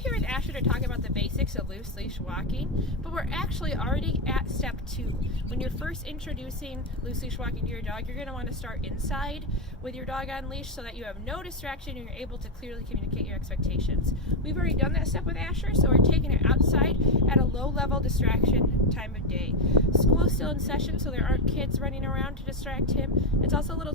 here with Asher to talk about the basics of loose leash walking, but we're actually already at step 2. When you're first introducing loose leash walking to your dog, you're going to want to start inside with your dog on leash so that you have no distraction and you're able to clearly communicate your expectations. We've already done that step with Asher, so we're taking it outside at a low level distraction time of day. School is still in session, so there aren't kids running around to distract him. It's also a little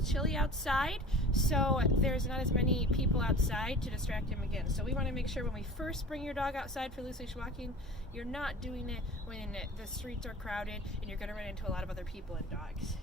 chilly outside, so there's not as many people outside to distract him again. So we want to make sure when we first bring your dog outside for loose leash walking, you're not doing it when the streets are crowded and you're going to run into a lot of other people and dogs.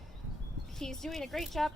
He's doing a great job.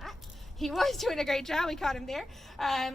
He was doing a great job. We caught him there.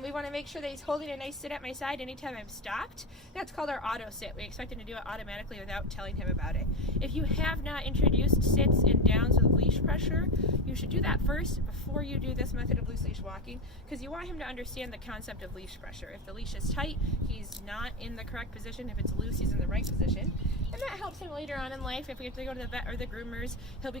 We want to make sure that he's holding a nice sit at my side anytime I'm stopped. That's called our auto sit. We expect him to do it automatically without telling him about it. If you have not introduced sits and downs with leash pressure, you should do that first before you do this method of loose leash walking, because you want him to understand the concept of leash pressure. If the leash is tight, he's not in the correct position. If it's loose, he's in the right position. And that helps him later on in life. If we have to go to the vet or the groomers, he'll be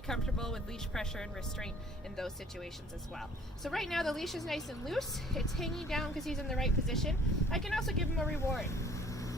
comfortable with leash pressure and restraint in those situations as well. So right now the leash is nice and loose. It's hanging down because he's in the right position. I can also give him a reward.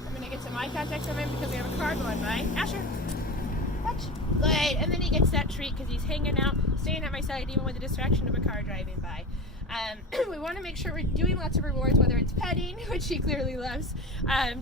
I'm going to get some eye contact from him because we have a car going by. Asher, watch. Good. And then he gets that treat because he's hanging out, staying at my side even with the distraction of a car driving by. We want to make sure we're doing lots of rewards, whether it's petting, which he clearly loves,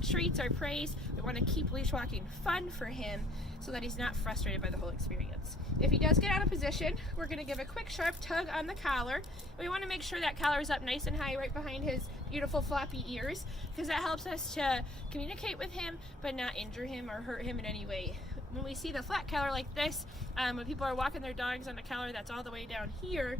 treats or praise. We want to keep leash walking fun for him so that he's not frustrated by the whole experience. If he does get out of position, we're going to give a quick sharp tug on the collar. We want to make sure that collar is up nice and high right behind his beautiful floppy ears, because that helps us to communicate with him but not injure him or hurt him in any way. When we see the flat collar like this, when people are walking their dogs on a collar that's all the way down here,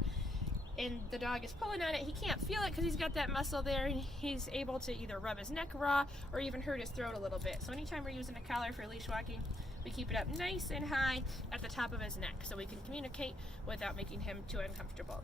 and the dog is pulling on it, he can't feel it because he's got that muscle there, and he's able to either rub his neck raw or even hurt his throat a little bit. So anytime we're using a collar for leash walking, we keep it up nice and high at the top of his neck so we can communicate without making him too uncomfortable.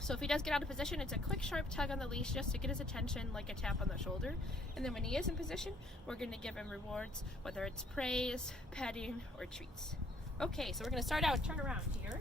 So if he does get out of position, it's a quick sharp tug on the leash just to get his attention, like a tap on the shoulder. And then when he is in position, we're going to give him rewards, whether it's praise, petting, or treats. Okay, so we're going to start out, turn around here.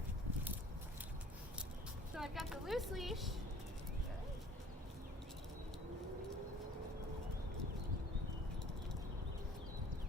So I've got the loose leash.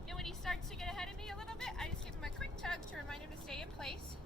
And when he starts to get ahead of me a little bit, I just give him a quick tug to remind him to stay in place.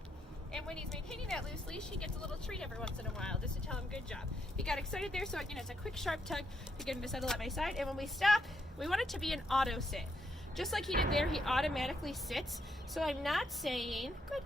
And when he's maintaining that loose leash, he gets a little treat every once in a while just to tell him good job. He got excited there, so again, it's a quick sharp tug to get him to settle at my side. And when we stop, we want it to be an auto sit. Just like he did there, he automatically sits. So I'm not saying, good,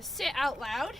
sit out loud.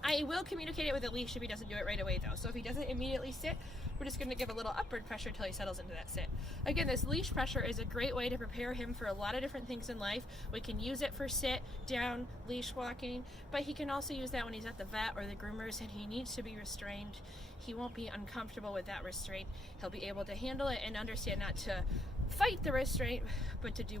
I will communicate it with a leash if he doesn't do it right away though. So if he doesn't immediately sit, we're just going to give a little upward pressure until he settles into that sit. Again, this leash pressure is a great way to prepare him for a lot of different things in life. We can use it for sit, down, leash walking, but he can also use that when he's at the vet or the groomers and he needs to be restrained. He won't be uncomfortable with that restraint. He'll be able to handle it and understand not to fight the restraint, but to do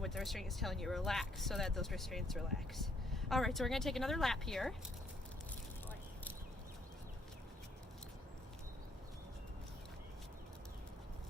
what the restraint is telling you, relax, so that those restraints relax. All right, so we're going to take another lap here.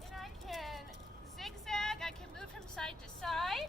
And I can zigzag, I can move him side to side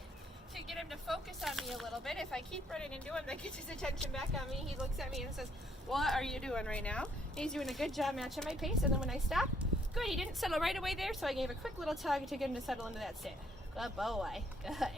to get him to focus on me a little bit. If I keep running into him, that gets his attention back on me. He looks at me and says, "What are you doing right now?" He's doing a good job matching my pace, and then when I stop, good, he didn't settle right away there, so I gave a quick little tug to get him to settle into that sit. Good boy, good.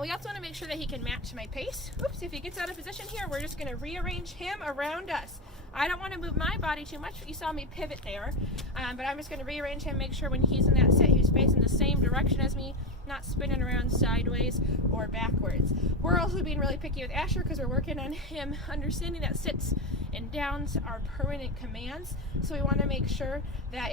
We also want to make sure that he can match my pace. Oops, if he gets out of position here, we're just going to rearrange him around us. I don't want to move my body too much. You saw me pivot there, but I'm just going to rearrange him, make sure when he's in that sit, he's facing the same direction as me, not spinning around sideways or backwards. We're also being really picky with Asher because we're working on him understanding that sits and downs are permanent commands. So we want to make sure that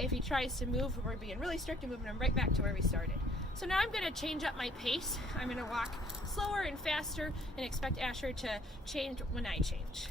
if he tries to move, we're being really strict and moving him right back to where we started. So now I'm going to change up my pace. I'm going to walk slower and faster and expect Asher to change when I change.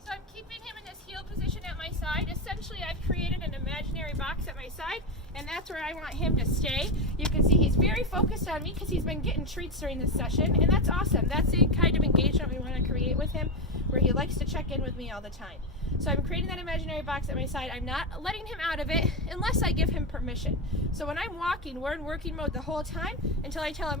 Keeping him in this heel position at my side. Essentially, I've created an imaginary box at my side, and that's where I want him to stay. You can see he's very focused on me because he's been getting treats during this session, and that's awesome. That's the kind of engagement we want to create with him, where he likes to check in with me all the time. So I'm creating that imaginary box at my side. I'm not letting him out of it unless I give him permission. So when I'm walking, we're in working mode the whole time until I tell him,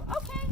okay.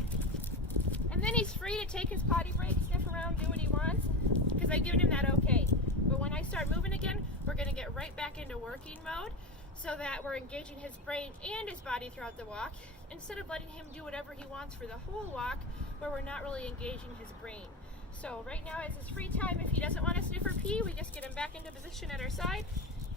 And then he's free to take his potty break, sniff around, do what he wants, because I've given him that okay. But when I start moving again, we're going to get right back into working mode so that we're engaging his brain and his body throughout the walk, instead of letting him do whatever he wants for the whole walk where we're not really engaging his brain. So right now is his free time. If he doesn't want to sniff or pee, we just get him back into position at our side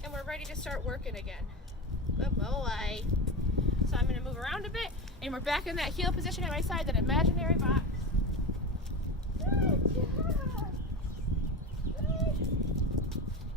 and we're ready to start working again. Good boy. So I'm going to move around a bit and we're back in that heel position at my side, that imaginary box. Good job. Good.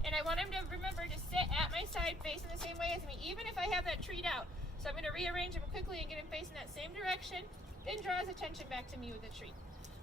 And I want him to remember to sit at my side facing the same way as me, even if I have that treat out. So I'm going to rearrange him quickly and get him facing that same direction, then draw his attention back to me with the treat.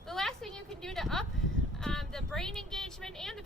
The last thing you can do to up the brain engagement and the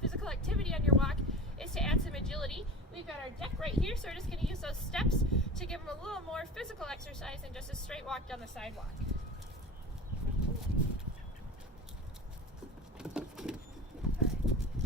physical activity on your walk is to add some agility. We've got our deck right here, so we're just going to use those steps to give him a little more physical exercise than just a straight walk down the sidewalk.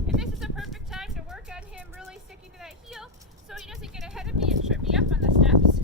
And this is a perfect time to work on him really sticking to that heel so he doesn't get ahead of me and trip me up on the steps.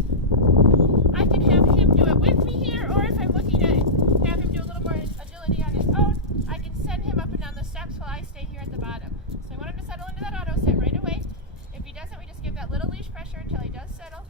I can have him do it with me here, or if I'm looking at have him do a little more agility on his own, I can send him up and down the steps while I stay here at the bottom. So I want him to settle into that auto sit right away. If he doesn't, we just give that little leash pressure until he does settle.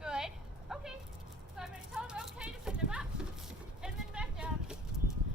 Good. Okay. So I'm going to tell him okay to send him up and then back down.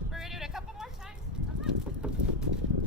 We're going to do it a couple more times. Up, up.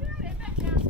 Good. And back down.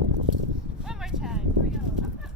One more time. Here we go. Up, up.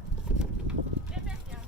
And back down.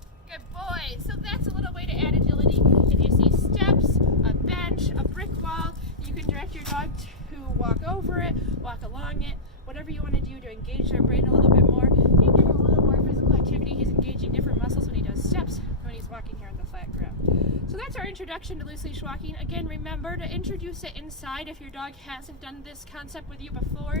Good boy. So that's a little way to add agility. If you see steps, a bench, a brick wall, you can direct your dog to walk over it, walk along it, whatever you want to do to engage their brain a little bit more. You can give them a little more physical activity. He's engaging different muscles when he does steps, when he's walking here on the flat ground. So that's our introduction to loose leash walking. Again, remember to introduce it inside if your dog hasn't done this concept with you before,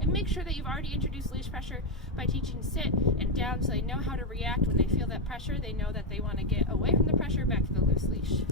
and make sure that you've already introduced leash pressure by teaching sit and down so they know how to react when they feel that pressure. They know that they want to get away from the pressure back to the loose leash.